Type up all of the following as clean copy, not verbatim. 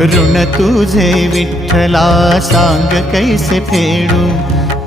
ऋण तुझे विठ्ठला सांग कैसे फेडू,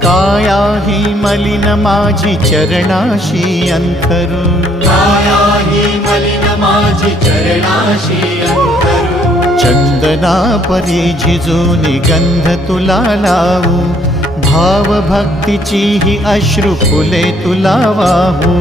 काया ही मलिन माझी चरणाशी अंथरू, काया ही मलिन माझी चरणाशी अंतरू, चंदना परी झिजूनी गंध तुला लावू, भाव भक्तीची ही अश्रु फुले तुला वाहू,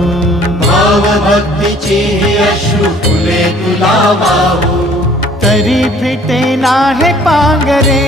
भाव भक्तीची ही अश्रु फुले तुला वाहू, तरी फिटे नाहे पांगरे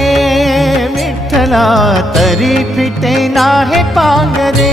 विठ्ठला, तरी फिटे नाहे पांगरे,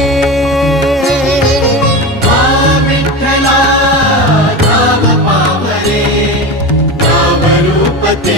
विठ्ठला नाम पावरे, नाम रूप ते